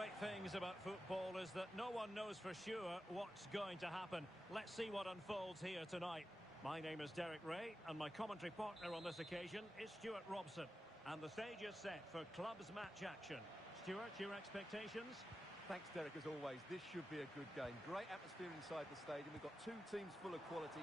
great things about football is that no one knows for sure what's going to happen. Let's see what unfolds here tonight. My name is Derek Ray, and my commentary partner on this occasion is Stuart Robson. And the stage is set for clubs match action. Stuart, your expectations? Thanks, Derek, as always. This should be a good game. Great atmosphere inside the stadium. We've got two teams full of quality.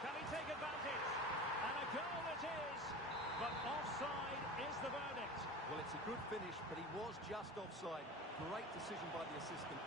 Can he take advantage? And a goal it is! But offside is the verdict. Well, it's a good finish, but he was just offside. Great decision by the assistant.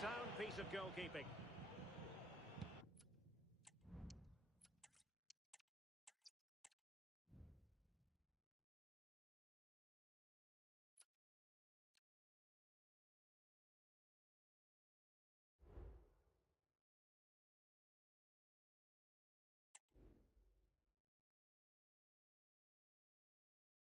Sound piece of goalkeeping.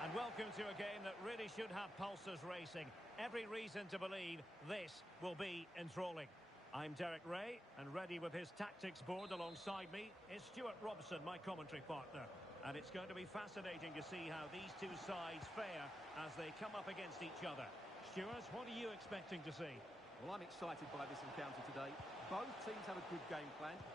And welcome to a game that really should have pulses racing. Every reason to believe this will be enthralling. I'm Derek Ray, and ready with his tactics board alongside me is Stuart Robson, my commentary partner. And it's going to be fascinating to see how these two sides fare as they come up against each other. Stuart, what are you expecting to see? Well, I'm excited by this encounter today. Both teams have a good game plan,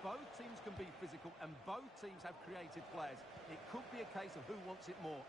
both teams can be physical, and both teams have creative players. It could be a case of who wants it more.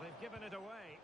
They've given it away.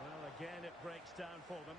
Well, again, it breaks down for them.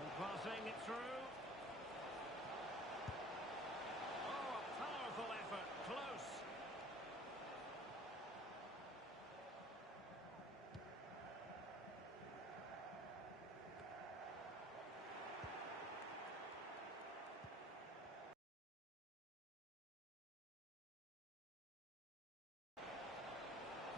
And passing it through.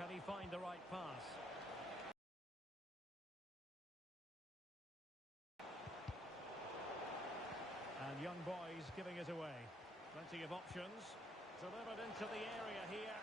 Can he find the right pass? And young boys giving it away. Plenty of options. Delivered into the area here.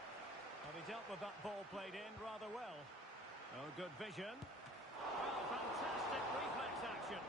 Well, he dealt with that ball played in rather well. Oh, good vision. Well, fantastic reflex action.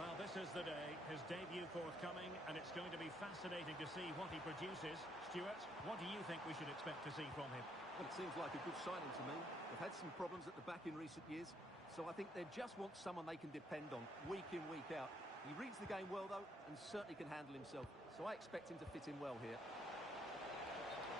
Well, this is the day, his debut forthcoming, and it's going to be fascinating to see what he produces. Stuart, what do you think we should expect to see from him? Well, it seems like a good signing to me. They've had some problems at the back in recent years, so I think they just want someone they can depend on, week in, week out. He reads the game well, though, and certainly can handle himself, so I expect him to fit in well here.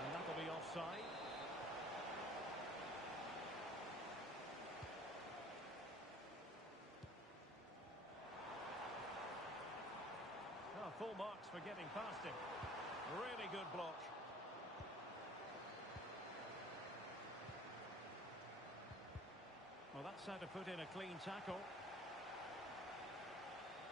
And that'll be offside. Full marks for getting past him. Really good block. Well, that's how to put in a clean tackle.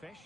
Fish.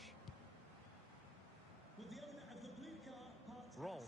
With the owner of the blue car parked Roll.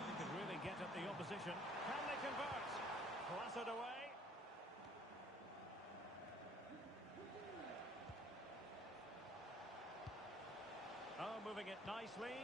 He could really get at the opposition. Can they convert? Blasted away. Oh, moving it nicely.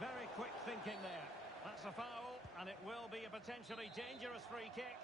Very quick thinking there. That's a foul, and it will be a potentially dangerous free kick.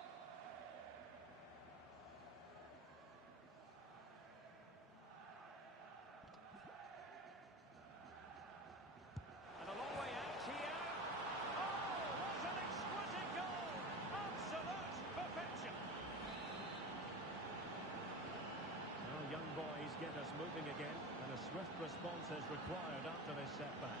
Get us moving again, and a swift response is required after this setback.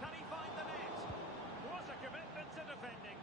Can he find the net? What a commitment to defending.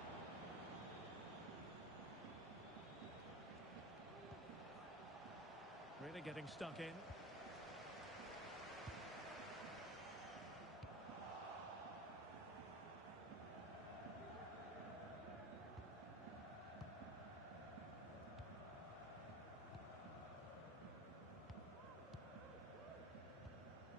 Really getting stuck in.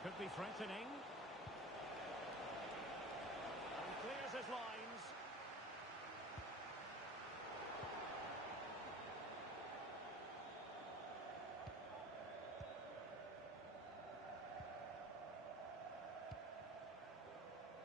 Could be threatening. And clears his lines.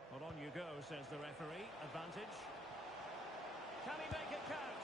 Well, on you go, says the referee. Advantage. Can he make it count?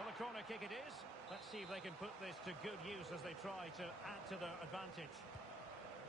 Well, a corner kick it is. Let's see if they can put this to good use as they try to add to their advantage.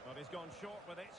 But he's gone short with it.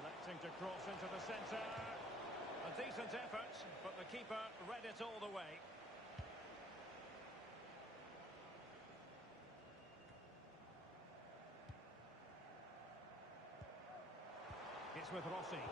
Electing to cross into the centre. A decent effort, but the keeper read it all the way. It's with Rossi.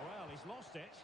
Well, he's lost it.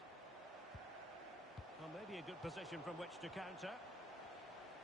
Well, maybe a good position from which to counter.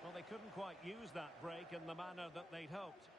Well, they couldn't quite use that break in the manner that they'd hoped.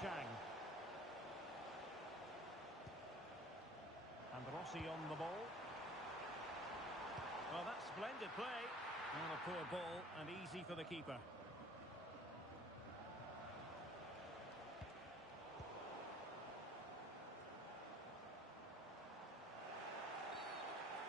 Chang. And Rossi on the ball. Well, that's splendid play. And a poor ball and easy for the keeper.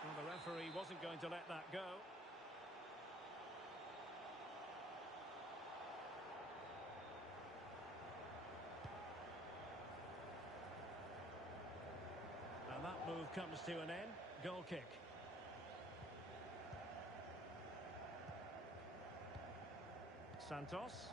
Well, the referee wasn't going to let that go. And that move comes to an end. Goal kick. Santos.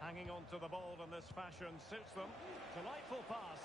Hanging on to the ball in this fashion suits them. Delightful pass.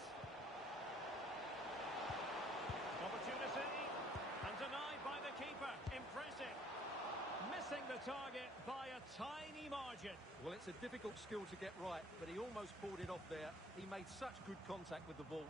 Opportunity. And denied by the keeper. Impressive. Missing the target by a tiny margin. Well, it's a difficult skill to get right, but he almost pulled it off there. He made such good contact with the ball.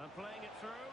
And playing it through.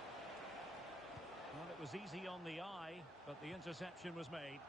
Well, it was easy on the eye, but the interception was made.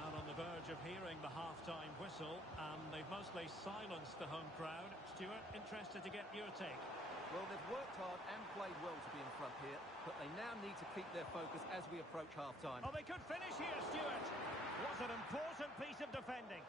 And on the verge of hearing the half-time whistle, and they've mostly silenced the home crowd. Stuart, interested to get your take. Well, they've worked hard and played well to be in front here, but they now need to keep their focus as we approach half-time. Oh, they could finish here, Stuart. What an important piece of defending.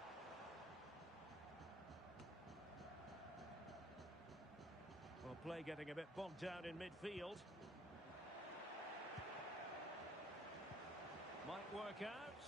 Well, play getting a bit bogged down in midfield. Might work out.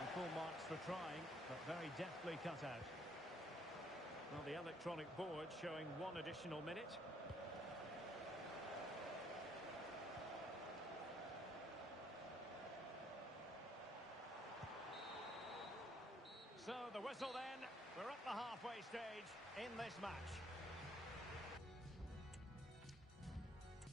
And full marks for trying, but very deftly cut out. Well, the electronic board showing one additional minute. So the whistle then. We're at the halfway stage in this match.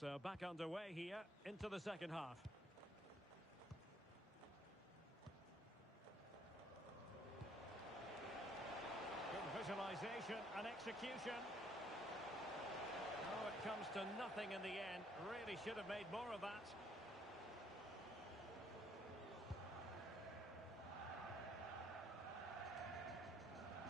So back underway here into the second half. Good visualization and execution. Oh, it comes to nothing in the end. Really should have made more of that.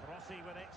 Rossi with it.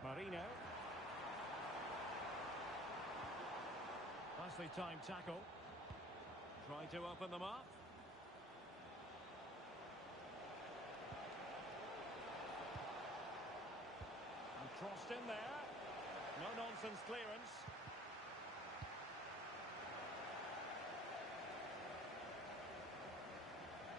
Marino. Nicely timed tackle. Try to open them up. And crossed in there. No nonsense clearance.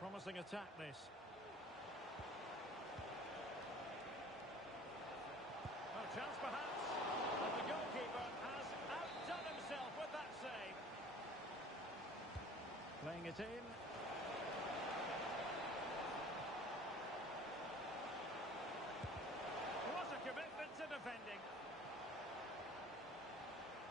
Promising attack, this. A chance perhaps. And the goalkeeper has outdone himself with that save. Playing it in. What a commitment to defending.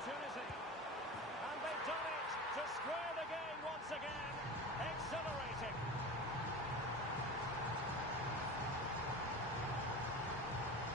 Opportunity. And they've done it to square the game once again. Exhilarating.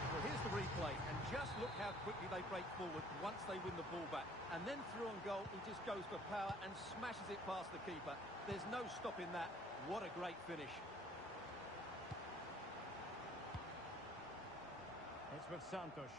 Well, here's the replay. play, and just look how quickly they break forward once they win the ball back. And then through on goal, he just goes for power and smashes it past the keeper. There's no stopping that. What a great finish. It's with Santos.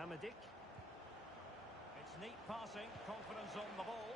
Amadik. It's neat passing, confidence on the ball.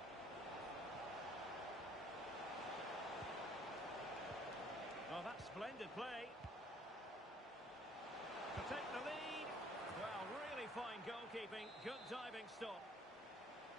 Oh, that's splendid play. To take the lead. Well, really fine goalkeeping. Good diving stop.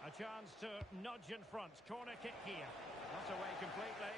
A chance to nudge in front. Corner kick here. Not away completely.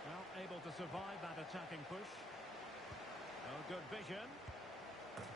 Well, able to survive that attacking push. Oh, good vision.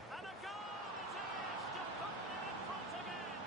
And a goal! It is! To put them in front again!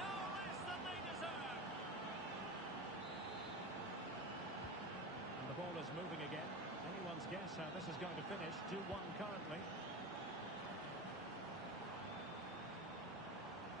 No less than they deserve! And the ball is moving again. Anyone's guess how this is going to finish. 2-1 currently.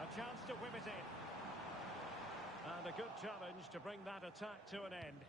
A chance to whip it in. And a good challenge to bring that attack to an end.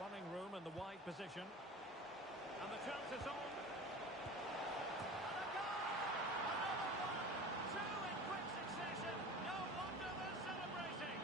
Running room in the wide position. And the chance is on. And a goal! Another one! Two in quick succession. No wonder they're celebrating.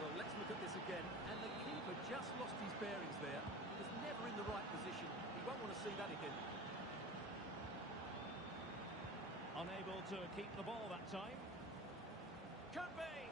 Well, let's look at this again. And the keeper just lost his bearings there. He was never in the right position. He won't want to see that again. Unable to keep the ball that time. Could be.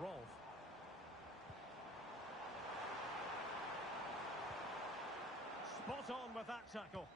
Rolf. Spot on with that tackle.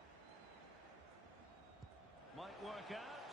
Might work out.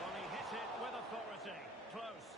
Well, he hit it with authority. Close.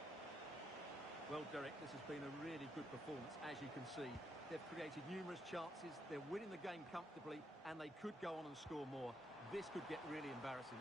Well, Derek, this has been a really good performance, as you can see. They've created numerous chances, they're winning the game comfortably, and they could go on and score more. This could get really embarrassing.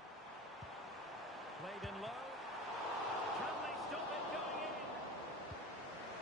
Played in low. Can they stop it going in?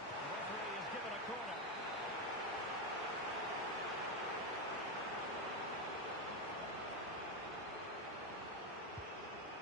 The referee has given a corner.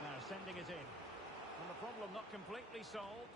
Now sending it in. And the problem not completely solved.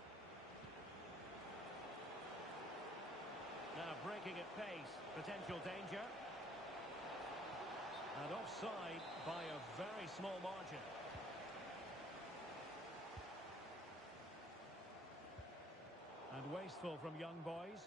Now breaking at pace, potential danger. And offside by a very small margin. And wasteful from young boys.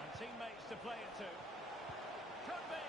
And teammates to play it to. Could be.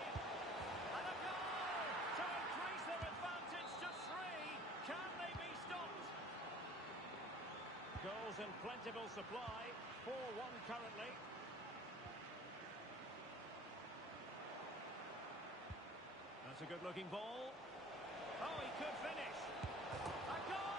And a goal to increase their advantage to 3. Can they be stopped? Goals in plentiful supply. 4-1 currently. That's a good-looking ball. Oh, he could finish. A goal!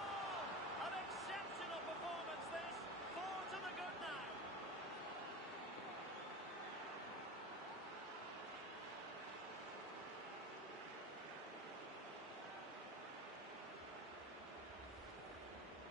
An exceptional performance, this. 4 to the good now.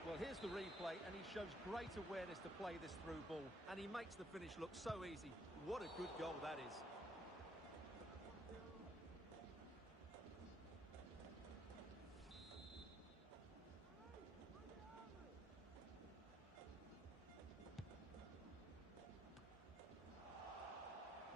Well, here's the replay, and he shows great awareness to play this through ball, and he makes the finish look so easy. What a good goal that is.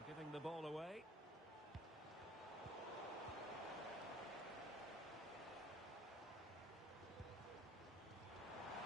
Giving the ball away.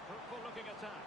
Fruitful looking attack.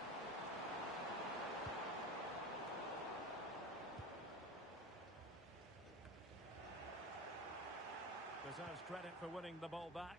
Deserves credit for winning the ball back.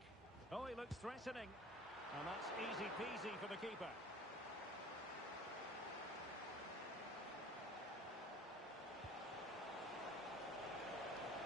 Oh, he looks threatening. And that's easy peasy for the keeper.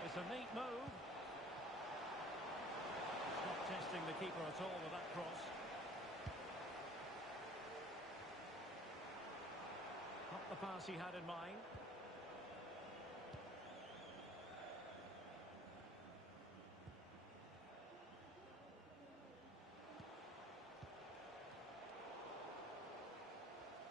It's a neat move. Not testing the keeper at all with that cross. Not the pass he had in mind.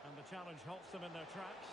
And the challenge halts them in their tracks.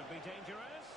Could be dangerous.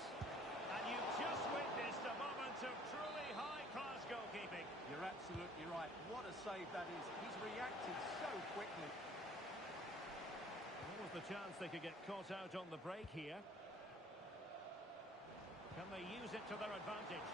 And you've just witnessed a moment of truly high-class goalkeeping. You're absolutely right. What a save that is. He's reacted so quickly. What was the chance they could get caught out on the break here? Can they use it to their advantage?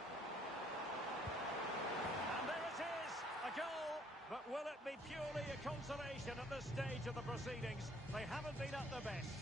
And there it is! A goal! But will it be purely a consolation at this stage of the proceedings? They haven't been at their best.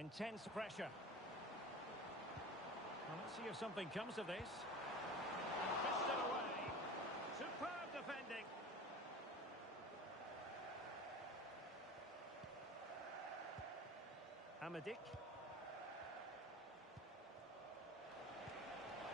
Intense pressure. Well, let's see if something comes of this. And fisted away. Superb defending. Amadik.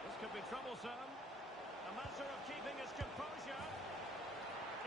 This could be troublesome. A matter of keeping his composure.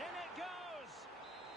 In it goes!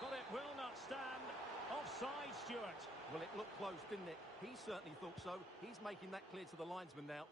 But it will not stand. Offside, Stuart. Well, it looked close, didn't it? He certainly thought so. He's making that clear to the linesman now.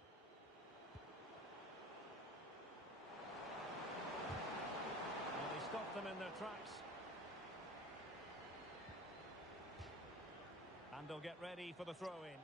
Well, they stopped them in their tracks. And they'll get ready for the throw-in.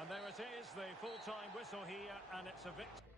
And there it is, the full-time whistle here, and it's a victory.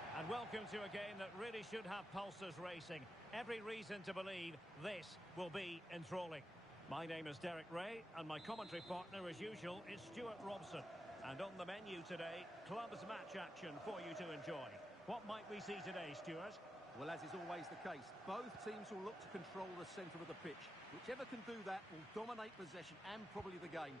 And welcome to a game that really should have pulses racing. Every reason to believe this will be enthralling. My name is Derek Ray, and my commentary partner, as usual, is Stuart Robson. And on the menu today, clubs match action for you to enjoy. What might we see today, Stuart? Well, as is always the case, both teams will look to control the centre of the pitch. Whichever can do that will dominate possession and probably the game.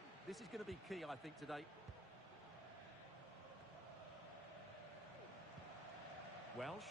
This is going to be key, I think, today. Welsh.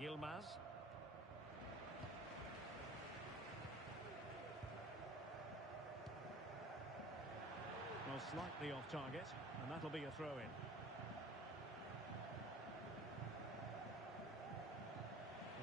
Yilmaz. Well, slightly off target, and that'll be a throw-in.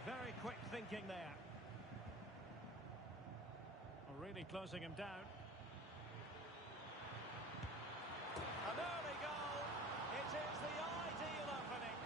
Very quick thinking there. Really closing him down. An early goal. It is the ideal opening.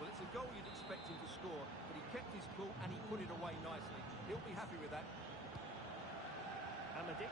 Well, it's a goal you'd expect him to score, but he kept his cool and he put it away nicely. He'll be happy with that. Amadik.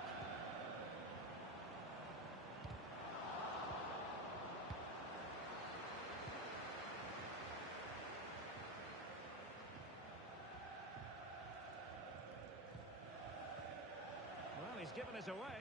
Well, he's given us away.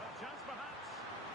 A chance perhaps.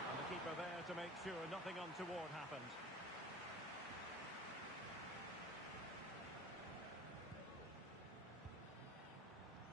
And the keeper there to make sure nothing untoward happened.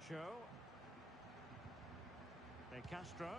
Show. De Castro.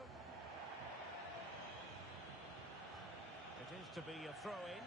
It is to be a throw-in.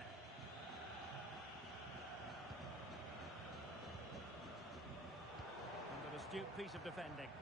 And an astute piece of defending.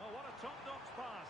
Oh, what a top-notch pass.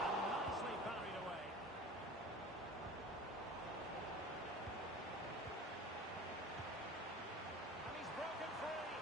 And nicely parried away. And he's broken free.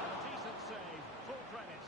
And a decent save, full credit.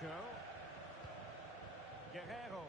Show. Guerrero.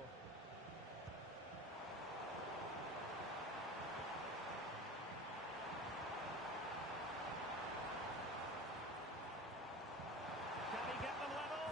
Can he get them level?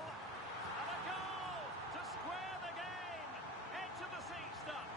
And a goal to square the game. Edge of the seat stuff.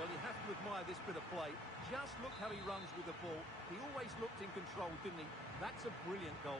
Well, you have to admire this bit of play. Just look how he runs with the ball. He always looked in control, didn't he? That's a brilliant goal.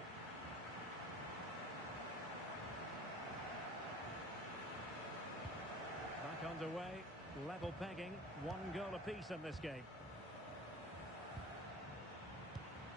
Back underway, level pegging, 1 goal apiece in this game.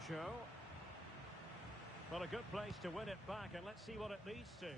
Show. Well, a good place to win it back, and let's see what it leads to. And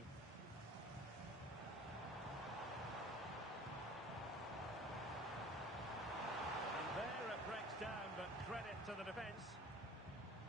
there it breaks down, but credit to the defence.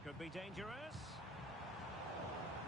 Could be dangerous.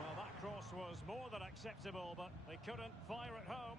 Well, that cross was more than acceptable, but they couldn't fire it home.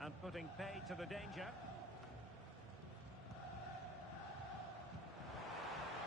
And putting pay to the danger.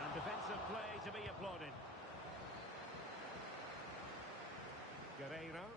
And defensive play to be applauded. Guerrero.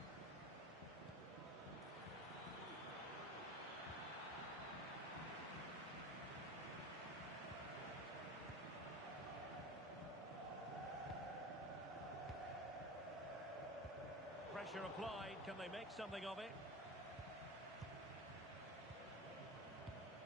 Pressure applied. Can they make something of it?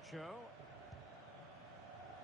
Show.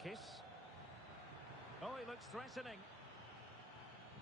Kiss. Oh, he looks threatening.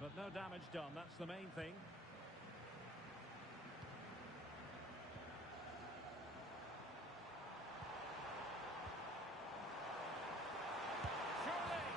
But no damage done, that's the main thing. Surely!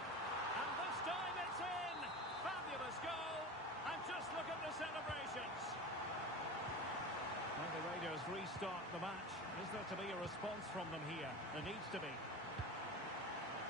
And this time it's in! Fabulous goal! And just look at the celebrations! Well, the Raiders restart the match. Is there to be a response from them here? There needs to be.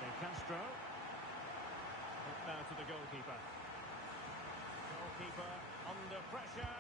De Castro. Now to the goalkeeper. Goalkeeper under pressure.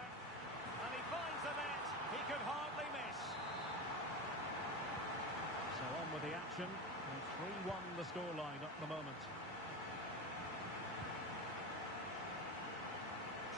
with the action. And 3-1 the scoreline at the moment.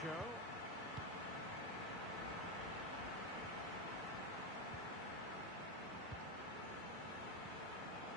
Joe.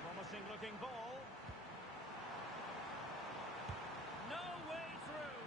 Promising looking ball. No way through.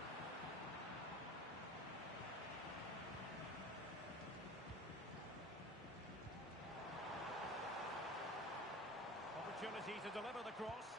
Opportunity to deliver the cross.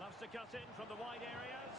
Loves to cut in from the wide areas.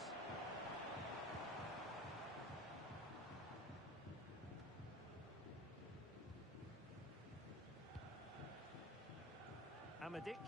Amadik.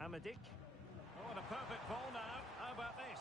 Amadik. Oh, and a perfect ball now. How about this?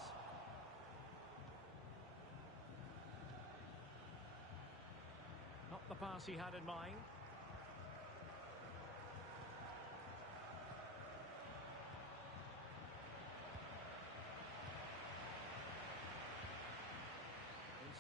Not the pass he had in mind.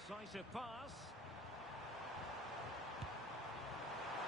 Incisive pass.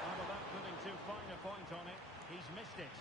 And without putting too fine a point on it, he's missed it.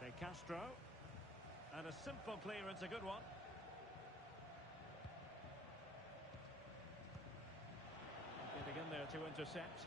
De Castro. And a simple clearance, a good one. Getting in there to intercept.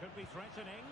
Could be threatening.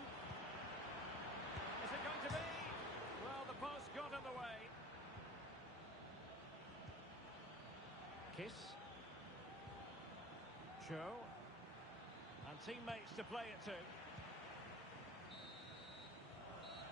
Is it going to be? Well, the post got in the way. Kiss. Joe. And teammates to play it to.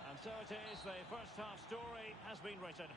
And so it is, the first half story has been written.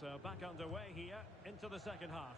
So back underway here into the second half.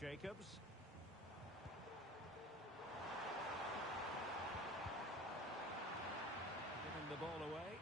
Jacobs. Giving the ball away.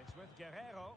It's with Guerrero.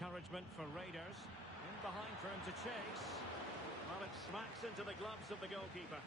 Encouragement for Raiders. In behind for him to chase. Well, it smacks into the gloves of the goalkeeper.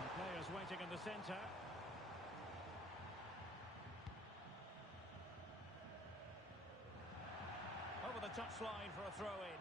And players waiting in the centre. Over the touchline for a throw-in.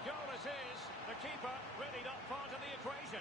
Goal it is, the keeper really not part of the equation.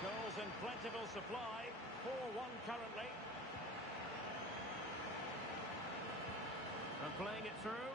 Goals in plentiful supply, 4-1 currently. And playing it through.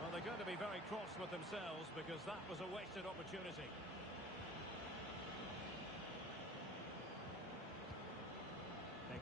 Well, they're going to be very cross with themselves because that was a wasted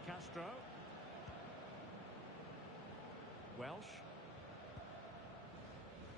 Castro. Welsh.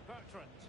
Bertrand.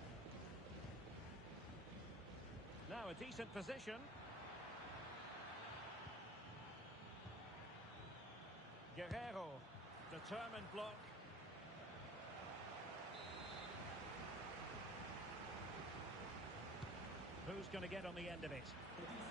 Now a decent position. Guerrero. Determined block. Who's going to get on the end of it?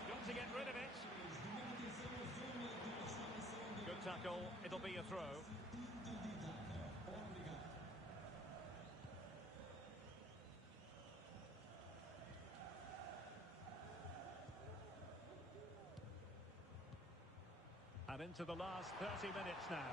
Got to get rid of it. Good tackle. It'll be a throw. And into the last 30 minutes now.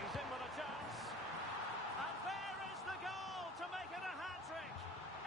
He's in with a chance. And there is the goal to make it a hat-trick.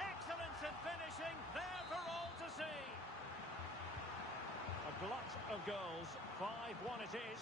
Excellence in finishing, there for all to see. A glut of goals. 5-1 it is.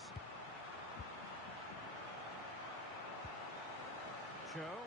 Joe.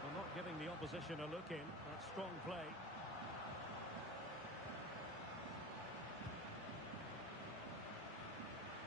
Well, not giving the opposition a look in. That's strong play.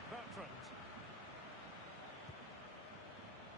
Bertrand.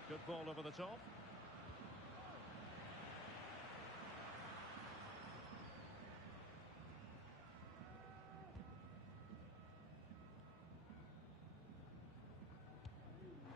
Good ball over the top.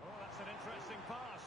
Oh, that's an interesting pass.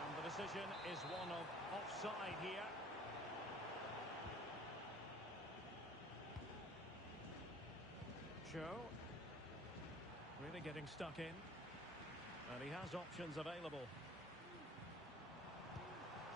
And the decision is one of offside here. Joe. Really getting stuck in. And he has options available.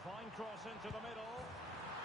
Fine cross into the middle.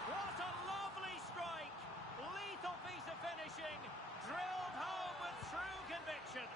What a lovely strike! Lethal piece of finishing. Drilled home with true conviction.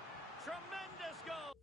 Tremendous goal.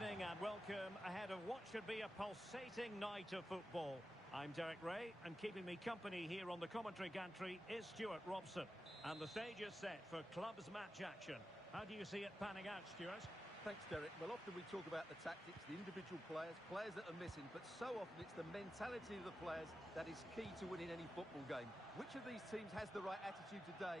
evening and welcome ahead of what should be a pulsating night of football. I'm Derek Ray, and keeping me company here on the commentary gantry is Stuart Robson. And the stage is set for clubs match action. How do you see it panning out, Stuart? Thanks, Derek. Well, often we talk about the tactics, the individual players that are missing, but so often it's the mentality of the players that is key to winning any football game. Which of these teams has the right attitude today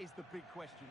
is the big question.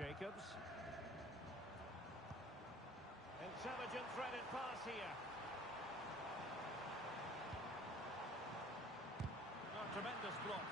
Jacobs. Intelligent threaded pass here. Oh, tremendous block.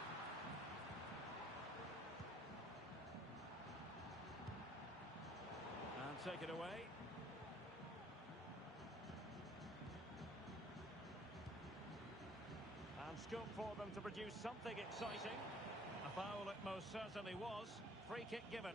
And take it away. And scope for them to produce something exciting. A foul it most certainly was. Free kick given.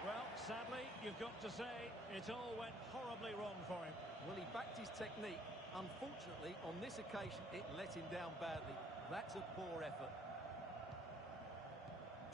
Well, sadly, you've got to say, it all went horribly wrong for him. Well, he backed his technique. Unfortunately, on this occasion, it let him down badly. That's a poor effort.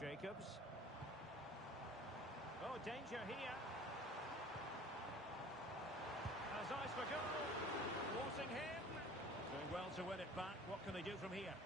Jacobs. Oh, danger here. Has eyes for goal. Forcing him. Doing well to win it back. What can they do from here?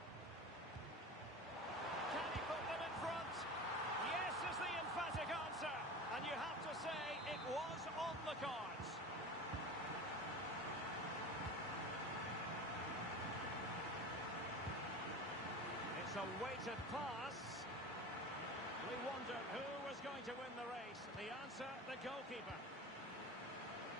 Can he put them in front? Yes is the emphatic answer. And you have to say it was on the cards. It's a weighted pass. We wondered who was going to win the race. The answer, the goalkeeper.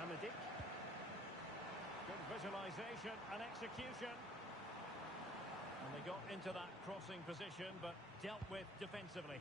Amadik. Good visualisation and execution. And they got into that crossing position, but dealt with defensively.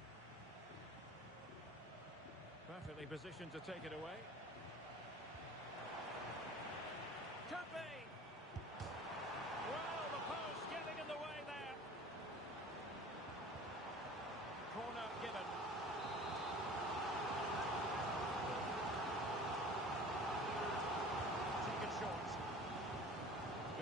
Perfectly positioned to take it away. Could be. Well, the post getting in the way there. Corner given. Taken short.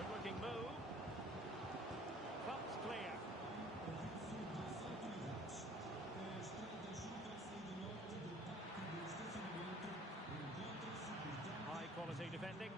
Good looking move. Thumped clear. High quality defending.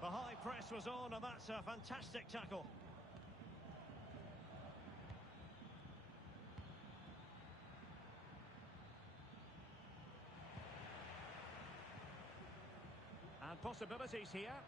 The high press was on, and that's a fantastic tackle. And possibilities here.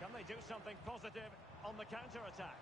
Can they do something positive on the counter-attack?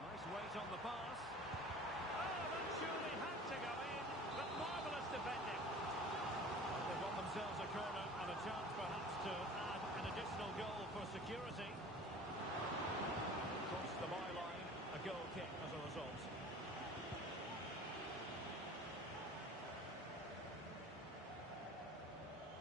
Nice weight on the pass. Oh, that surely had to go in, but marvellous defending. Well, they've won themselves a corner and a chance perhaps to add an additional goal for security. Crossed the byline, a goal kick as a result.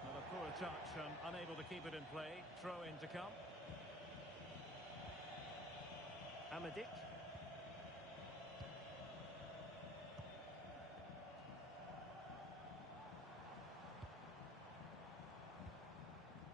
And a poor touch and unable to keep it in play. Throw in to come. Amadik.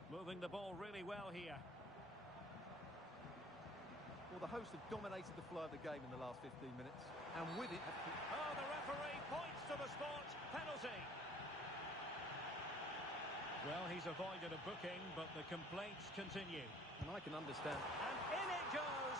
Moving the ball really well here. Well, the hosts have dominated the flow of the game in the last 15 minutes. And with it... Oh, the referee points to the spot. Penalty. Well, he's avoided a booking, but the complaints continue. And I can understand. And in it goes,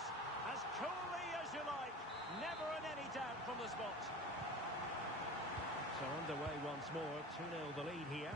as coolly as you like. Never in any doubt from the spot. So underway once more, 2-0 the lead here.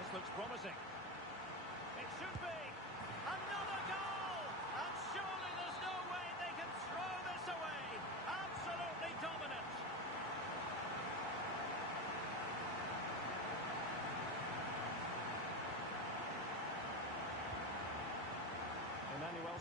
This looks promising. It should be. Another goal! And surely there's no way they can throw this away. Absolutely dominant.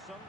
Robson.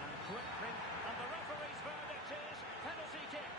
And quick ring, and the referee's verdict is penalty kick.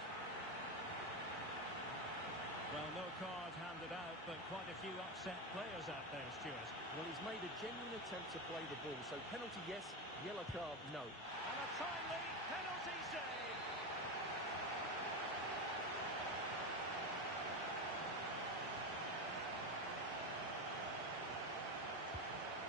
Well, no card handed out, but quite a few upset players out there, Stuart. Well, he's made a genuine attempt to play the ball, so penalty yes, yellow card no. And a timely penalty save.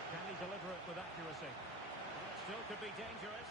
Can he deliver it with accuracy? Still could be dangerous.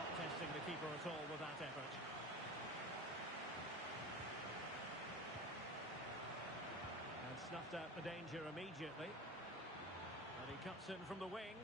Not testing the keeper at all with that effort. And snuffed out the danger immediately. And he cuts in from the wing.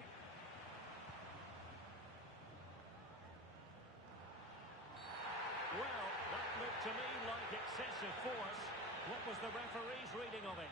Well, that looked to me like excessive force. What was the referee's reading of it?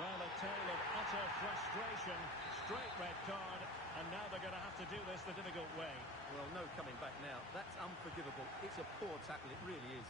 Well, a tale of utter frustration. Straight red card. And now they're going to have to do this the difficult way. Well, no coming back now. That's unforgivable. It's a poor tackle, it really is.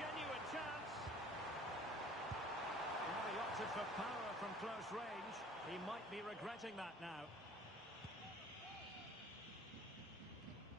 Genuine chance. Well, he opted for power from close range. He might be regretting that now.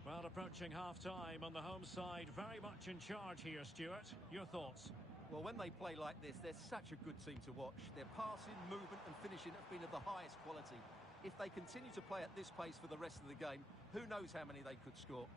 Well, approaching half-time on the home side, very much in charge here, Stuart. Your thoughts? Well, when they play like this, they're such a good team to watch. Their passing, movement and finishing have been of the highest quality. If they continue to play at this pace for the rest of the game, who knows how many they could score.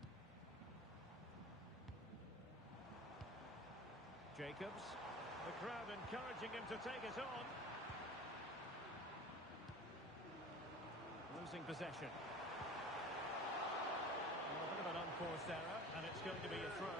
Jacobs. The crowd encouraging him to take it on. Losing possession. Well, a bit of an unforced error, and it's going to be a throw.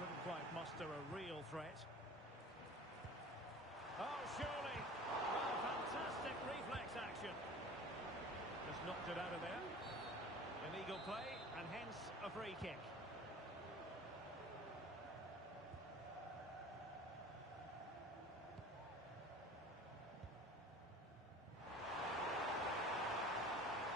Couldn't quite muster a real threat. Oh, surely. Well, fantastic reflex action. Just knocked it out of there. Illegal play, and hence a free kick.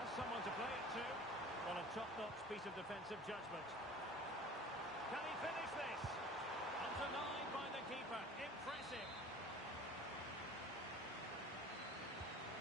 That's someone to play it to. Well, a top-notch piece of defensive judgment. Can he finish this? Undenied by the keeper. Impressive.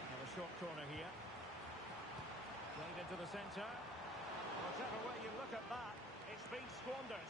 Now a short corner here. Played into the centre. Whatever way you look at that, it's been squandered.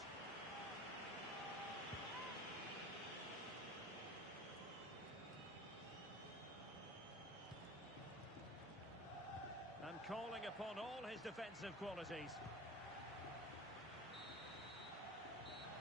And calling upon all his defensive qualities.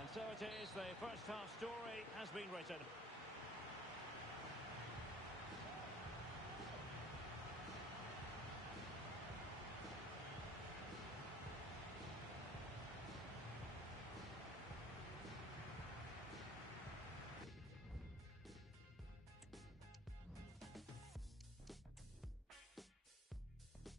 And so it is, the first half story has been written.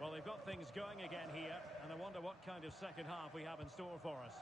Well, they've got things going again here, and I wonder what kind of second half we have in store for us.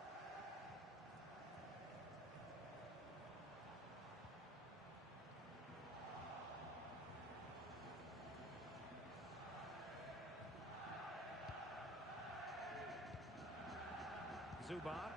Zubar.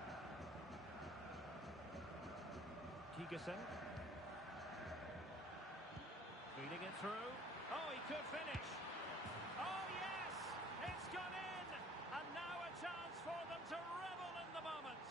Gigerson. Feeding it through. Oh, he could finish. Oh, yes! It's gone in! And now a chance for them to revel in the moment.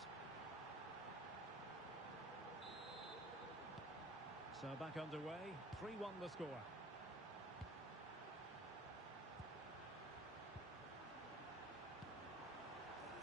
So back underway, 3-1 the score.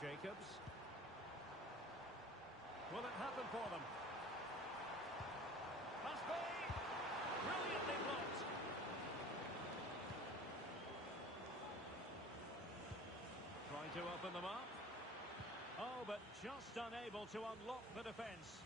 Jacobs. Will it happen for them? Must be! Brilliantly blocked. Trying to open them up. Oh, but just unable to unlock the defence.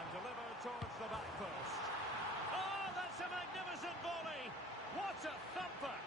And delivered towards the back post. Oh, that's a magnificent volley! What a thumper!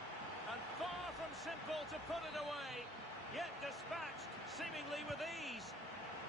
And far from simple to put it away, yet dispatched seemingly with ease.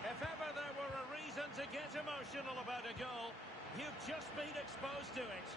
If ever there were a reason to get emotional about a goal, you've just been exposed to it.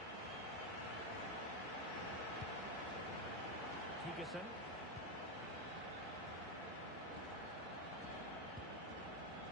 Keegerson.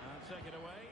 And take it away.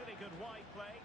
Really good wide play.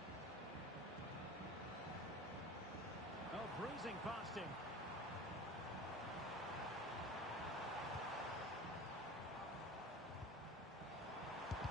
Oh, breezing past him.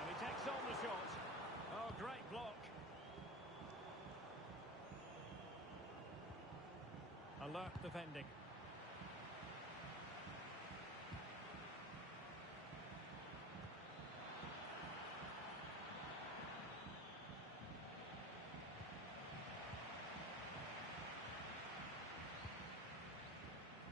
And he takes on the shot. Oh, great block. Alert defending.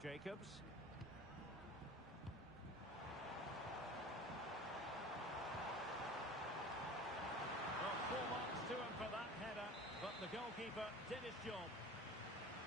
Jacobs. Well, 4 marks to him for that header, but the goalkeeper did his job.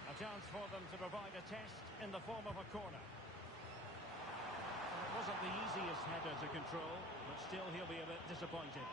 A chance for them to provide a test in the form of a corner. Well, it wasn't the easiest header to control, but still he'll be a bit disappointed.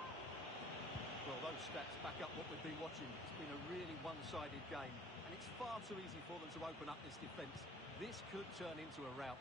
Well, those stats back up what we've been watching. It's been a really one-sided game, and it's far too easy for them to open up this defence. This could turn into a rout.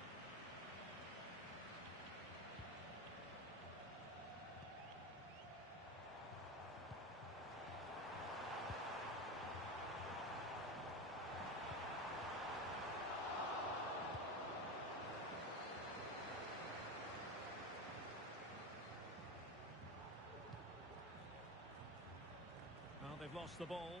Well, they've lost the ball.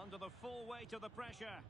Under the full weight of the pressure.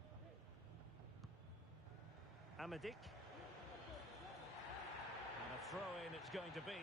Amadik. And a throw-in it's going to be.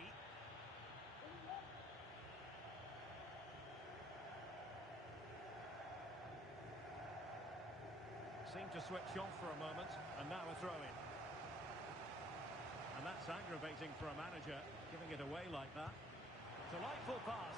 Seemed to switch off for a moment, and now a throw-in. And that's aggravating for a manager, giving it away like that. Delightful pass.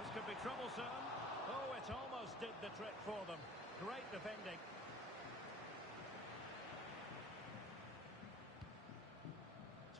This could be troublesome. Oh, it almost did the trick for them. Great defending.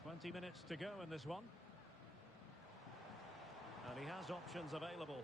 "20 minutes to go in this one. And he has options available.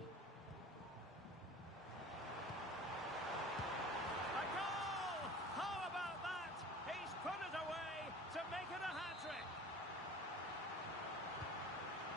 A goal! How about that? He's put it away to make it a hat-trick.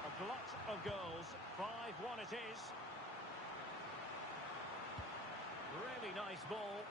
A glut of goals. 5-1 it is. Really nice ball.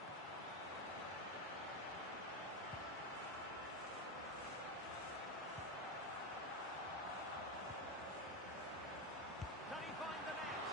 Can he find the net?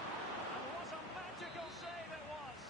And what a magical save it was.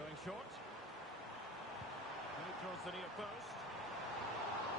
Going short. Right towards the near post.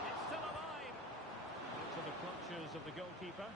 It's still alive. To the clutches of the goalkeeper.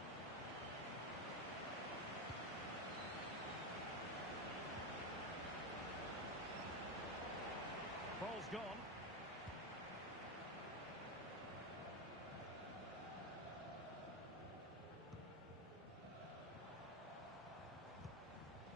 Ball's gone.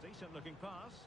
Decent looking pass.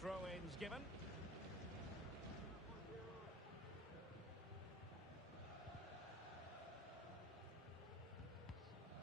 Throw-ins given.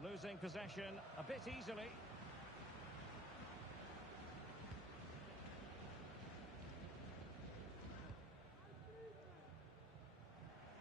Losing possession a bit easily.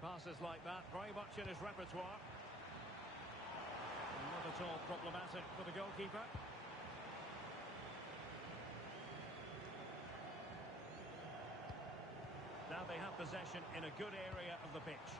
Passes like that, very much in his repertoire. And not Not at all problematic for the goalkeeper. Now they have possession in a good area of the pitch.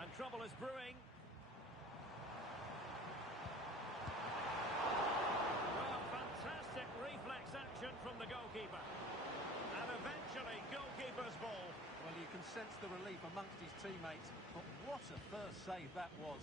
And trouble is brewing. Well, fantastic reflex action from the goalkeeper. And eventually, goalkeeper's ball. Well, you can sense the relief amongst his teammates, but what a first save that was.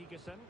Kigerson.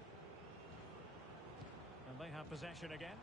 And they have possession again.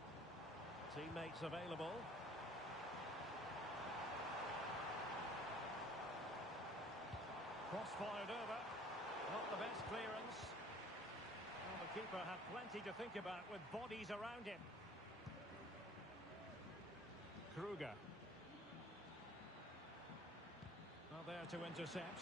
Teammates available. Cross-fired over. Not the best clearance. Well, the keeper had plenty to think about with bodies around him. Kruger. Well, there to intercept.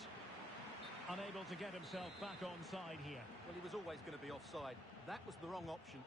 Unable to get himself back onside here. Well, he was always going to be offside. That was the wrong option.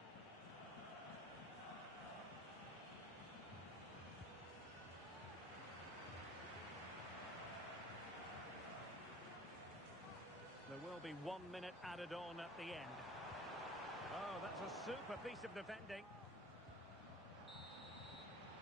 There will be 1 minute added on at the end. Oh, that's a super piece of defending.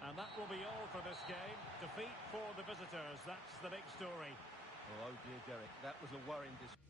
And that will be all for this game. Defeat for the visitors. That's the big story. Oh dear, Derek, that was a worrying decision.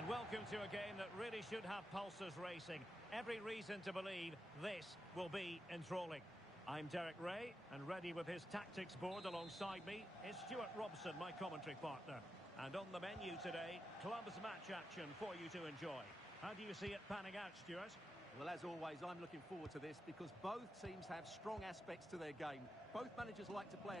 welcome to a game that really should have pulses racing. Every reason to believe this will be enthralling. I'm Derek Ray, and ready with his tactics board alongside me is Stuart Robson, my commentary partner. And on the menu today, clubs match action for you to enjoy. How do you see it panning out, Stuart? Well, as always, I'm looking forward to this because both teams have strong aspects to their game. Both managers like to play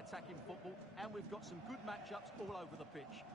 attacking football, and we've got some good matchups all over the pitch.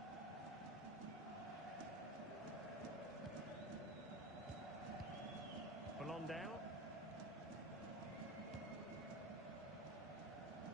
Blondell.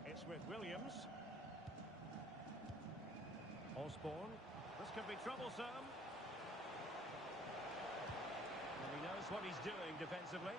It's with Williams. Osborne. This could be troublesome. And he knows what he's doing defensively.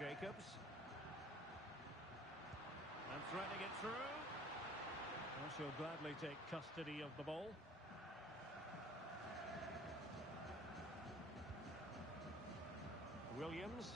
Jacobs. And threading it through. Well, she'll gladly take custody of the ball. Williams.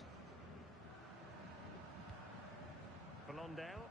Blondell.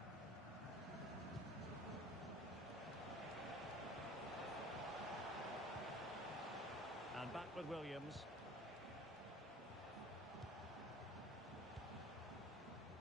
And back with Williams.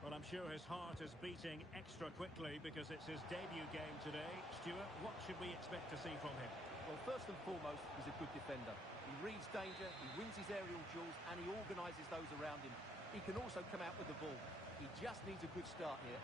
Well, I'm sure his heart is beating extra quickly because it's his debut game today. Stuart, what should we expect to see from him? Well, first and foremost, he's a good defender. He reads danger, he wins his aerial duels, and he organises those around him. He can also come out with the ball. He just needs a good start here.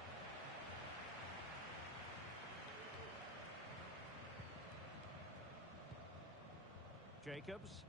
Jacobs.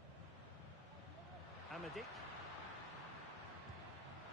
Amadik.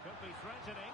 Could be threatening.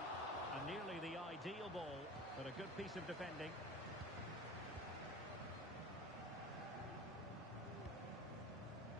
And nearly the ideal ball, but a good piece of defending.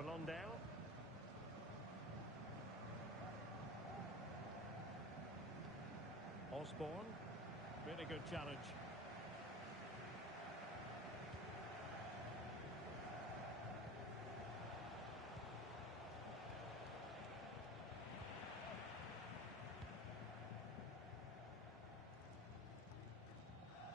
Blondell. Osborne. Really good challenge.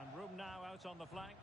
And room now out on the flank.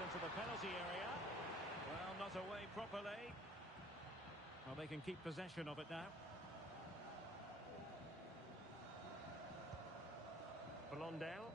Into the penalty area. Well, not away properly. Well, they can keep possession of it now. Blondell.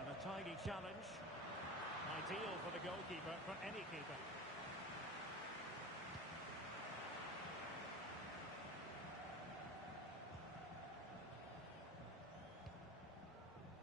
And a tidy challenge. Ideal for the goalkeeper, for any keeper.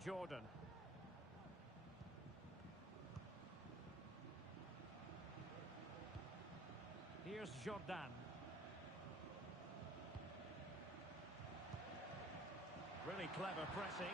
Jordan. Here's Jordan. Really clever pressing.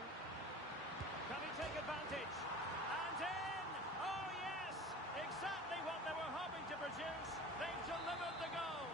Can he take advantage? And in! Oh yes! Exactly what they were hoping to produce. They've delivered the goal.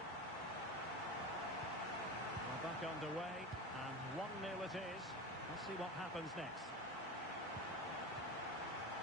We're back underway, and 1-0 it is. Let's see what happens next.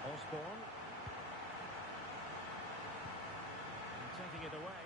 Osborne. And taking it away.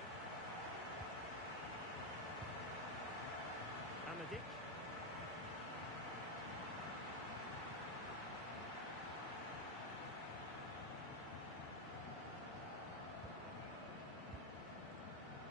Amadik.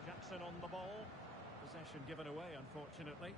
Jackson on the ball. Possession given away, unfortunately.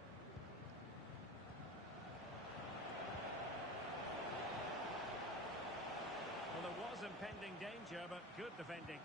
Well, there was impending danger, but good defending.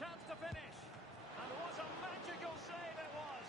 Chance to finish. And what a magical save it was.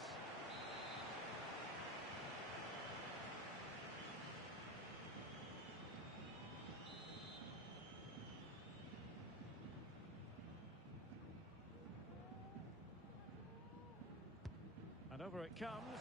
And over it comes.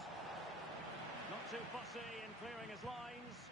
Not too fussy in clearing his lines.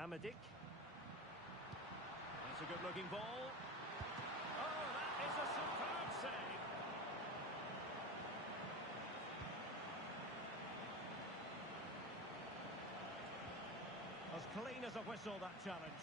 Amadik. That's a good-looking ball. Oh, that It's a superb save. As clean as a whistle, that challenge.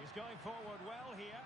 He's going forward well here.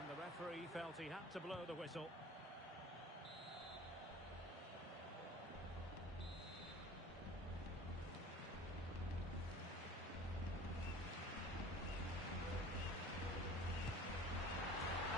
And the referee felt he had to blow the whistle.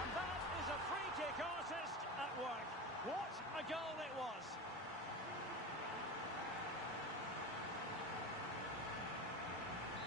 And that is a free kick artist at work. What a goal it was.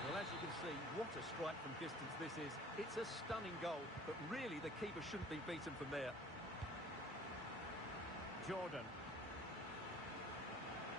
Well, as you can see, what a strike from distance this is. It's a stunning goal, but really the keeper shouldn't be beaten from there. Jordan.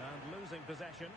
And losing possession.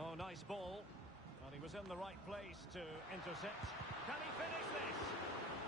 Oh, nice ball. And he was in the right place to intercept. Can he finish this?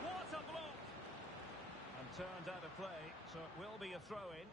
What a block! And turned out of play, so it will be a throw-in.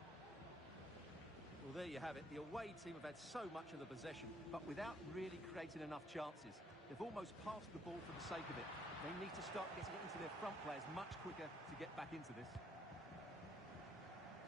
Well, there you have it. The away team have had so much of the possession, but without really creating enough chances. They've almost passed the ball for the sake of it. They need to start getting it into their front players much quicker to get back into this.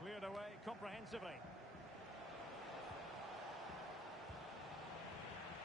Cleared away comprehensively.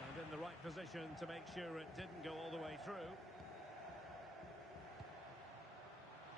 And in the right position to make sure it didn't go all the way through.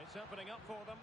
It's opening up for them.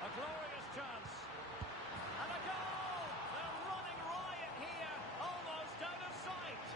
A glorious chance. And a goal! They're running riot here, almost out of sight.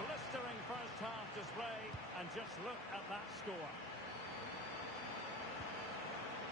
Blistering first half display, and just look at that score.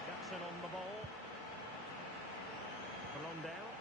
Jackson on the ball. Blondell.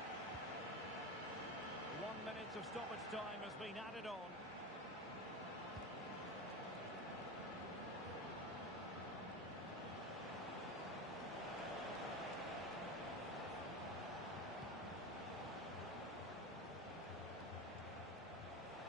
1 minute of stoppage time has been added on.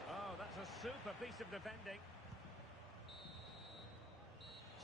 Oh, that's a super piece of defending.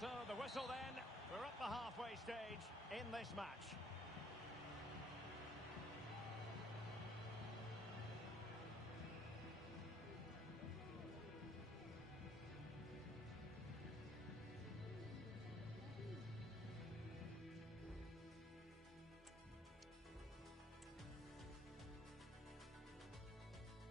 So the whistle then. We're up the halfway stage in this match.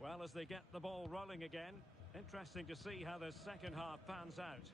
Well, as they get the ball rolling again, interesting to see how the second half pans out.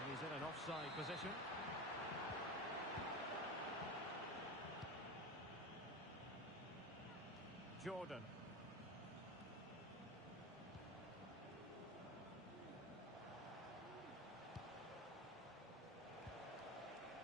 And he's in an offside position. Jordan.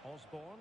Osborne.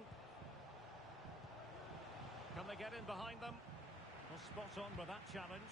Can they get in behind them? Well, spot on with that challenge.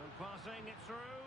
And passing it through.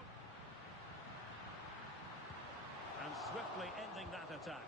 And swiftly ending that attack.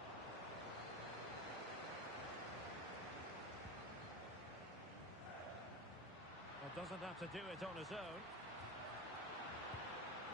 Well, doesn't have to do it on his own.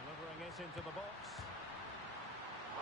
Delivering it into the box.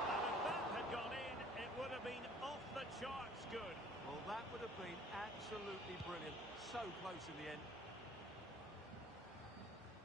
And if that had gone in, it would have been off the charts good. Well, that would have been absolutely brilliant. So close in the end.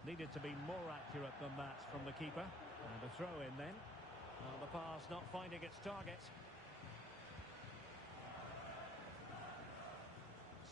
Needed to be more accurate than that from the keeper. And a throw in then. Well, the pass not finding its target.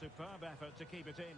superb effort to keep it in.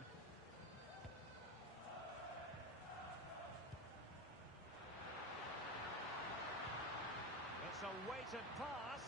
It's a weighted pass.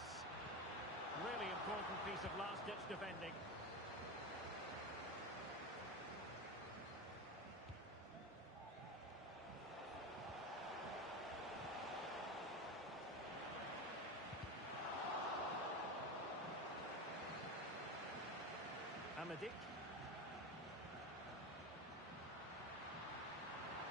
Really important piece of last-ditch defending. Amadik.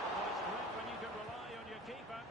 Well, it's great when you can rely on your keeper.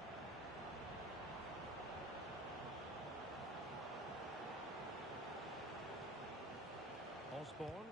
Osborne.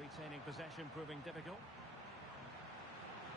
Retaining possession proving difficult.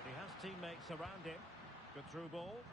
He has teammates around him. Good through ball.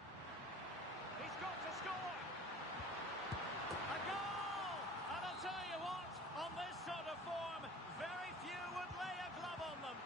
He's got to score! A goal! And I'll tell you what, on this sort of form, very few would lay a glove on them.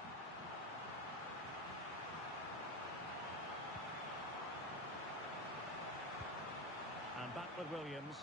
And back with Williams.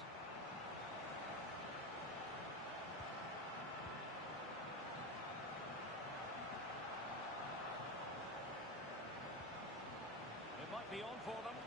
It might be on for them.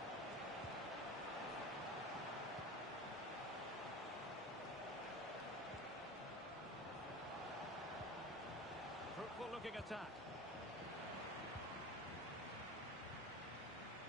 Fruitful looking attack.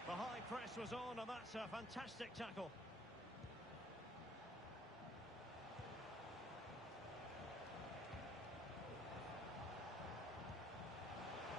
The high press was on, and that's a fantastic tackle.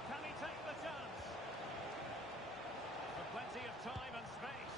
Can he take the chance? With plenty of time and space.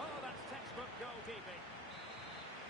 Oh, that's textbook goalkeeping.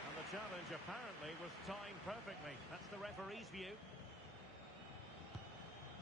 And the challenge apparently was timed perfectly. That's the referee's view.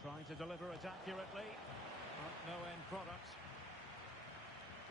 Trying to deliver it accurately, but no end product.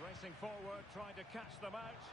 Racing forward, trying to catch them out.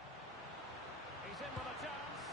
He's in with a chance.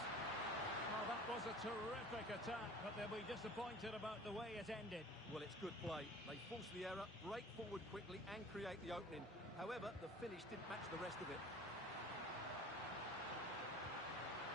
Oh, that was a terrific attack, but they'll be disappointed about the way it ended. Well, it's good play. They force the error, break forward quickly and create the opening. However, the finish didn't match the rest of it.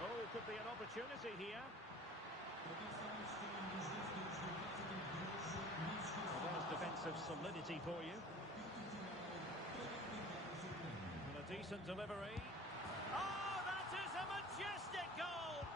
Oh, could be an opportunity here. Well, there's defensive solidity for you. And a decent delivery. Oh, that is a majestic goal!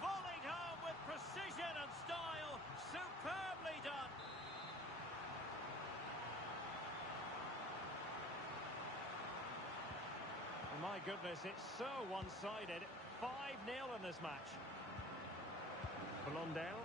Volleyed home with precision and style. Superbly done. My goodness, it's so one-sided. 5-0 in this match. Blondell.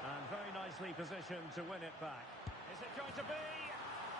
And very nicely positioned to win it back. Is it going to be?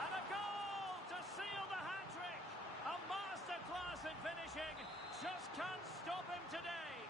And a goal to seal the hat-trick! A masterclass in finishing. Just can't stop him today.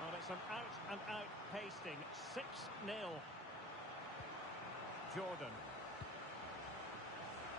Well, it's an out-and-out pasting. 6-0. Jordan.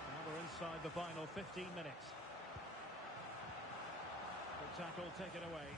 Now we're inside the final 15 minutes. The tackle taken away.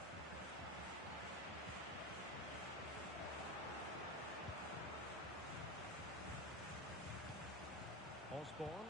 Osborne.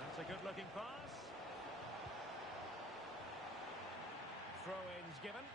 That's a good-looking pass. Throw-ins given.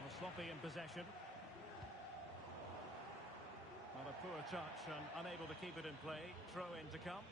Well, sloppy in possession. Well, a poor touch and unable to keep it in play. Throw in to come.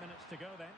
Minutes to go then.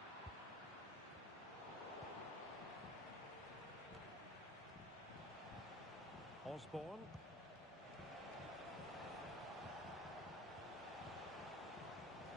Osborne.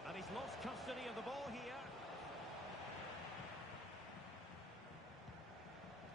And he's lost custody of the ball here.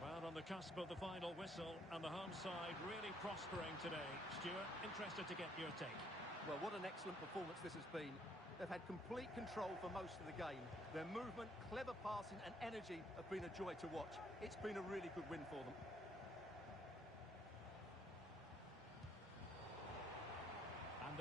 Well, on the cusp of the final whistle, and the home side really prospering today. Stuart, interested to get your take. Well, what an excellent performance this has been. They've had complete control for most of the game. Their movement, clever passing and energy have been a joy to watch. It's been a really good win for them.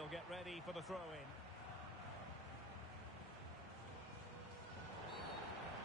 He'll get ready for the throw-in.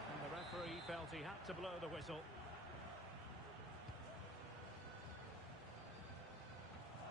And the referee felt he had to blow the whistle.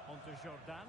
On to Jordan.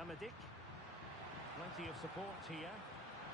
Amadik. Plenty of support here,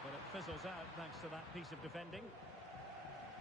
but it fizzles out thanks to that piece of defending.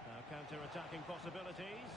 Now counter-attacking possibilities.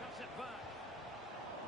Cuts it back.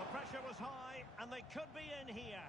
The pressure was high, and they could be in here.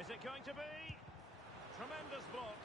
Is it going to be? Tremendous block.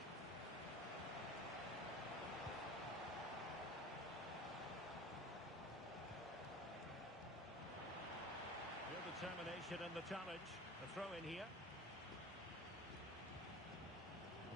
Real determination in the challenge. The throw in here.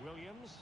Williams.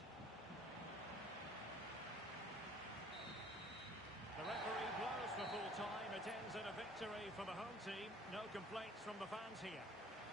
The referee blows for full time. It ends in a victory for the home team. No complaints from the fans here.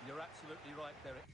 You're absolutely right, Derek.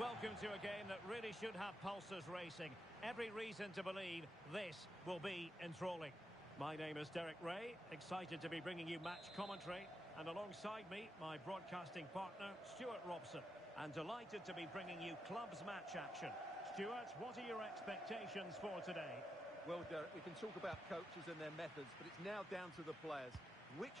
welcome to a game that really should have pulses racing. Every reason to believe this will be enthralling. My name is Derek Ray, excited to be bringing you match commentary. And alongside me, my broadcasting partner, Stuart Robson. And delighted to be bringing you clubs match action. Stuart, what are your expectations for today? Well, Derek, we can talk about coaches and their methods, but it's now down to the players. Which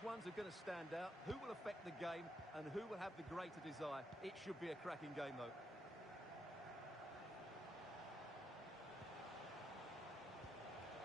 ones are going to stand out, who will affect the game, and who will have the greater desire? It should be a cracking game, though.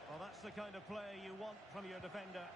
Well, that's the kind of play you want from your defender.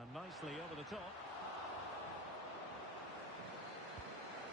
And nicely over the top.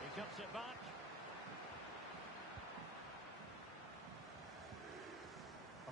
He cuts it back.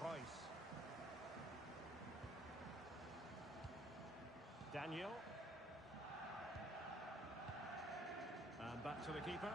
Royce. Daniel. And back to the keeper.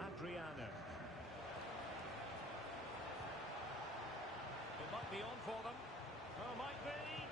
Adriano. It might be on for them. Oh, might be.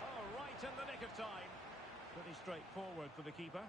Oh, right in the nick of time. Pretty straightforward for the keeper.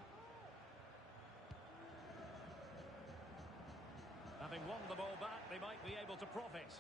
Having won the ball back, they might be able to profit.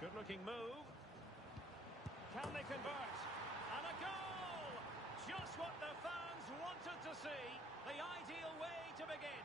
Good-looking move. Can they convert? And a goal! Just what the fans wanted to see. The ideal way to begin.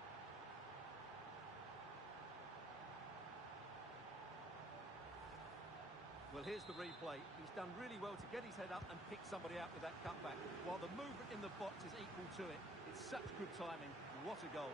Well, here's the replay. He's done really well to get his head up and pick somebody out with that cutback, while the movement in the box is equal to it. It's such good timing. What a goal.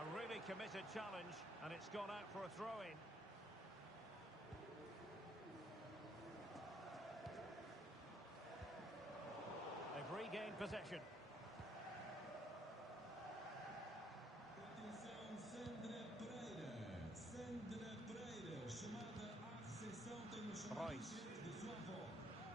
A really committed challenge, and it's gone out for a throw-in. They've regained possession. Atenção, Sandra Pereira. Sandra Pereira, chamada à recepção, tem o chamado Royce. de sua avó.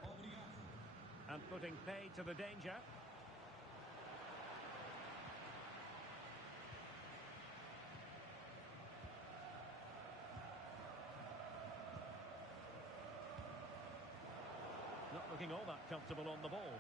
Obrigado. And putting paid to the danger. Not looking all that comfortable on the ball.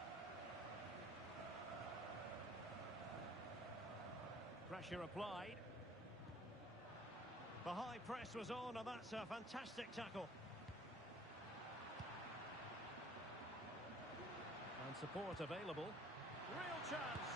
Pressure applied. The high press was on, and that's a fantastic tackle. And support available. Real chance.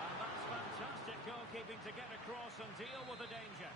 And that's fantastic goalkeeping to get across and deal with the danger.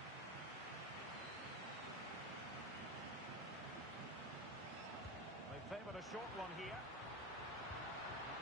They favoured a short one here.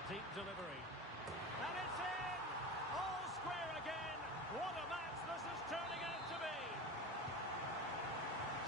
Deep delivery. And it's in! All square again. What a match this is turning out to be.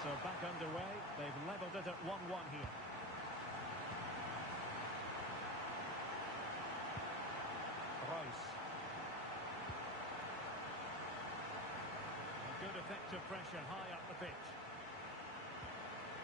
So back underway. They've levelled it at 1-1 here. Royce. A good effective pressure high up the pitch.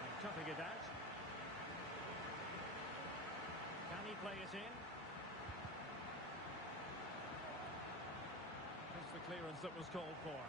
And cutting it out. Can he play it in? That's the clearance that was called for.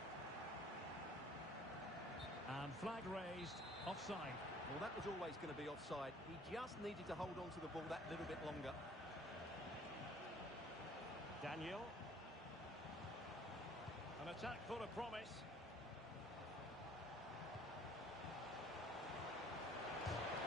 And flag raised, offside. Well, that was always going to be offside. He just needed to hold on to the ball that little bit longer. Daniel. An attack full of promise.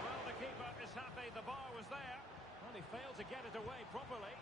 Well, the keeper is happy the bar was there. Well, he failed to get it away properly.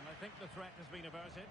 And I think the threat has been averted.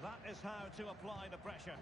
That is how to apply the pressure.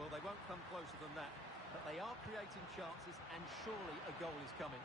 Well, they won't come closer than that, but they are creating chances, and surely a goal is coming.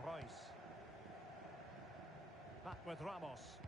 Royce. Back with Ramos.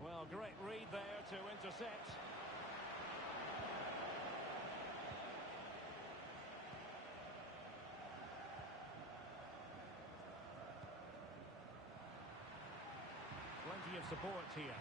Well, great read there to intercept. Plenty of support here.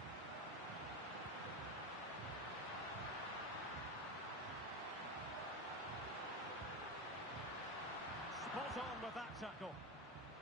on with that tackle.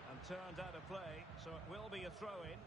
And turned out of play, so it will be a throw-in.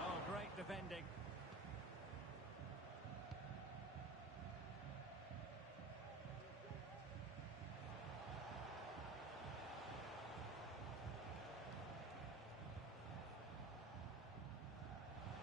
Oh, great defending.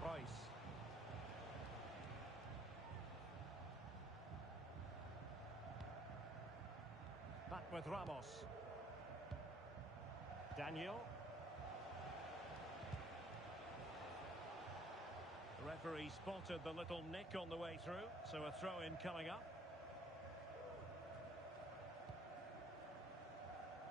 Royce. Back with Ramos. Daniel. The referee spotted the little nick on the way through, so a throw-in coming up.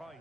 Royce.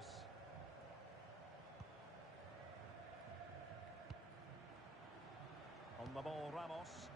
On the ball, Ramos.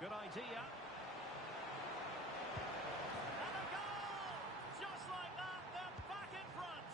Good idea. And a goal! Just like that, they're back in front.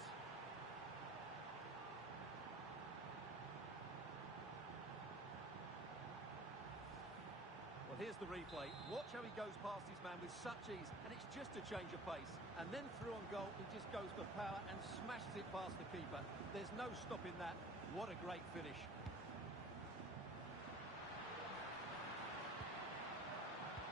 Well, here's the replay. Watch how he goes past his man with such ease, and it's just a change of pace. And then through on goal, he just goes for power and smashes it past the keeper. There's no stopping that. What a great finish.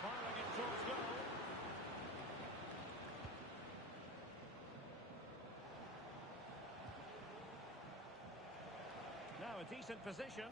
Firing it towards goal. Now a decent position.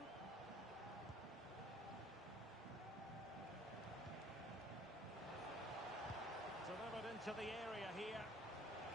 Delivered into the area here.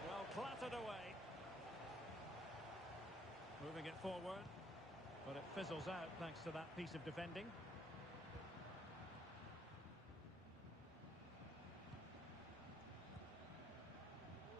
Well, clattered away. Moving it forward. But it fizzles out thanks to that piece of defending.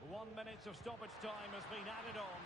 1 minute of stoppage time has been added on.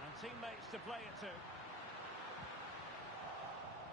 And teammates to play it to.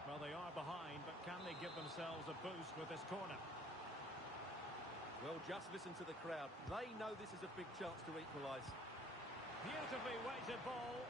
Well, they are behind, but can they give themselves a boost with this corner? Well, just listen to the crowd. They know this is a big chance to equalise. Beautifully weighted ball.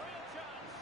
Real chance.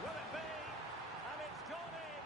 Will it be? And it's gone in.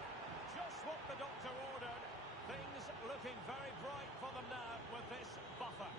Just what the doctor ordered. Things looking very bright for them now with this buffer.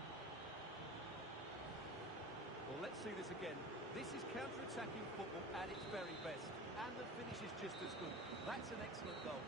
Well, let's see this again. This is counter-attacking football at its very best. And the finish is just as good. That's an excellent goal.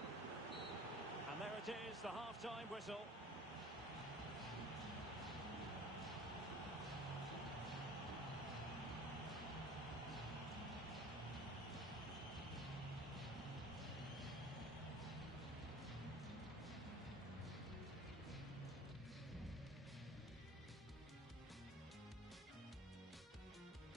And there it is, the half-time whistle.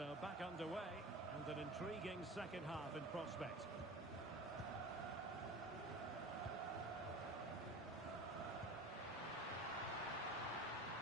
So back underway, and an intriguing second half in prospect.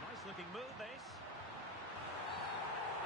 Nice looking move this.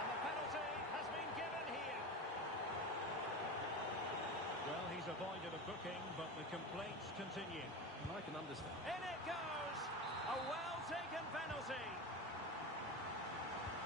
And the penalty has been given here. Well, he's avoided a booking, but the complaints continue. And I can understand. In it goes! A well-taken penalty.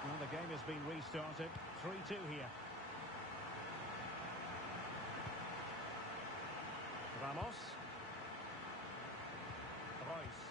Well, the game has been restarted. 3-2 here. Ramos. Royce.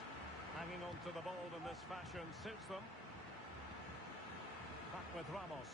Hanging on to the ball in this fashion suits them. Back with Ramos.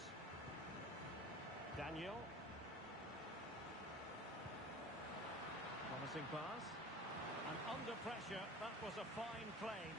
Daniel. Promising pass. And under pressure, that was a fine claim.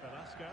Velasco.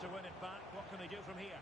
to win it back. What can they do from here?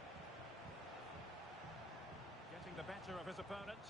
Getting the better of his opponent.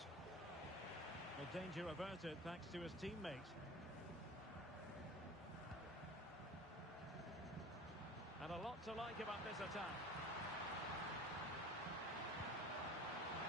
The danger averted thanks to his teammate. And a lot to like about this attack.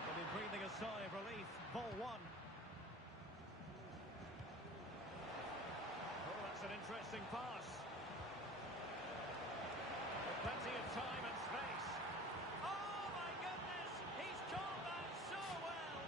They'll be breathing a sigh of relief. Ball one. Oh, that's an interesting pass. With plenty of time and space. Oh, my goodness! He's caught that so well!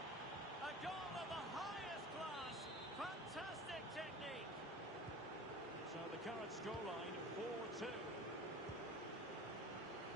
A goal of the highest class. Fantastic technique. So the current scoreline, 4-2.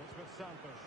It's with Santos.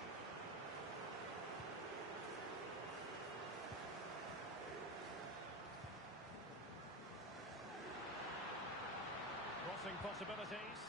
Crossing possibilities.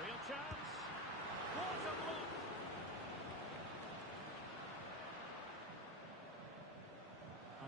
Real chance. What a block!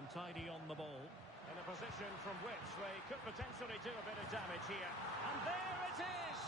Untidy on the ball. In a position from which they could potentially do a bit of damage here. And there it is!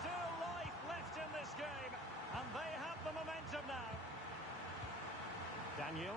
Still life left in this game. And they have the momentum now. Daniel.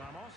Ramos.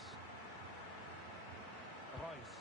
Royce.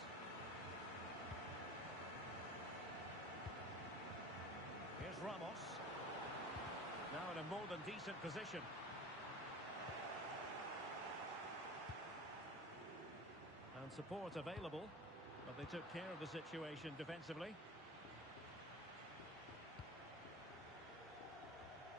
Here's Ramos. Now in a more than decent position. And support available, but they took care of the situation defensively.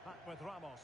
Back with Ramos.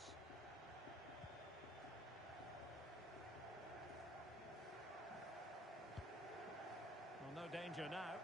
Well, no danger now.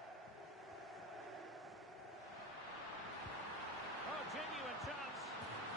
Oh, genuine chance.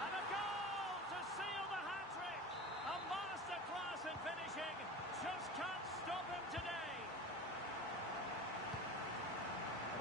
And a goal to seal the hat-trick. A masterclass in finishing. Just can't stop him today.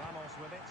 Ramos with it.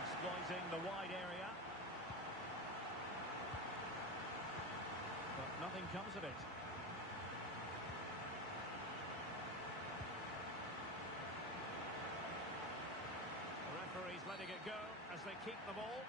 Exploiting the wide area. But nothing comes of it. The referee's letting it go as they keep the ball.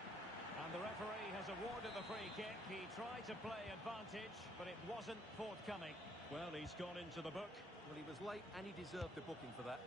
And the referee has awarded the free kick. He tried to play advantage, but it wasn't forthcoming. Well, he's gone into the book. Well, he was late and he deserved a booking for that.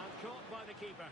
And caught by the keeper.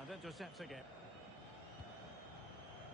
And intercepts again.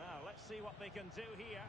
Now, let's see what they can do here.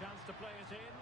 Chance to play it in.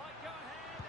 Might go ahead.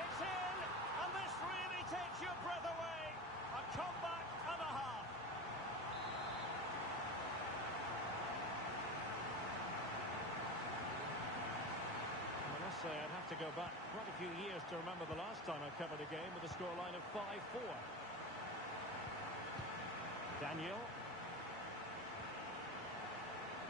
It's in! And this really takes your breath away. A comeback and a half. I must say, I'd have to go back quite a few years to remember the last time I covered a game with a scoreline of 5-4. Daniel.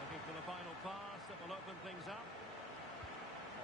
Looking for the final pass that will open things up.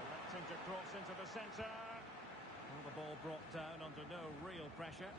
Electing to cross into the centre. Well, the ball brought down under no real pressure.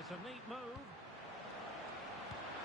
It's a neat move.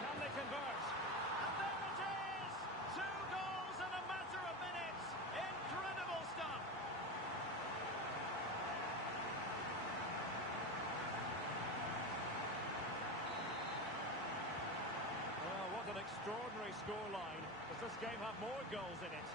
Can they convert? And there it is! 2 goals in a matter of minutes. Incredible stuff. Well, what an extraordinary scoreline. Does this game have more goals in it?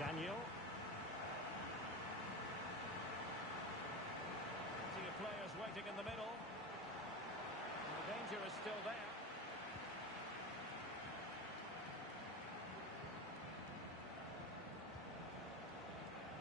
Daniel. Plenty of players waiting in the middle. And the danger is still there.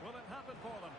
Will it happen for them?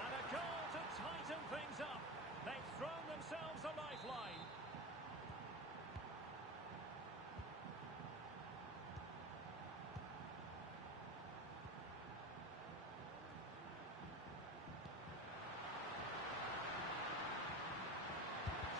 And a goal to tighten things up. They've thrown themselves a lifeline.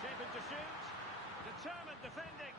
Shaping to shoot. Determined defending.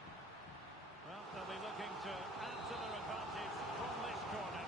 Well, they'll be looking to add to their advantage from this corner.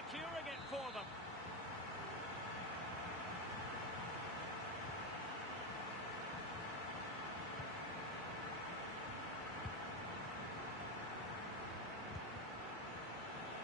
securing it for them.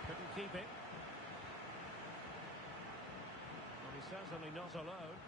Couldn't keep it. Well, he's certainly not alone.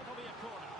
It'll be a corner.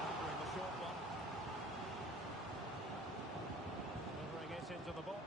Covering the short one. Delivering it into the box.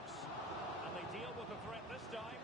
And they deal with the threat this time.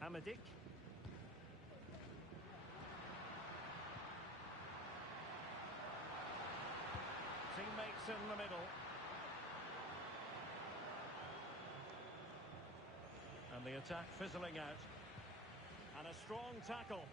Amadik. Teammates in the middle. And the attack fizzling out. And a strong tackle.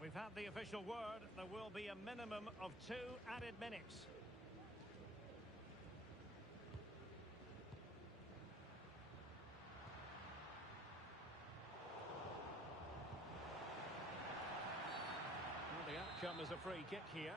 We've had the official word. There will be a minimum of 2 added minutes. Well, the outcome is a free kick here.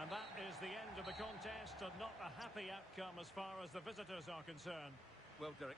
And that is the end of the contest, and not a happy outcome as far as the visitors are concerned. Well, Derek,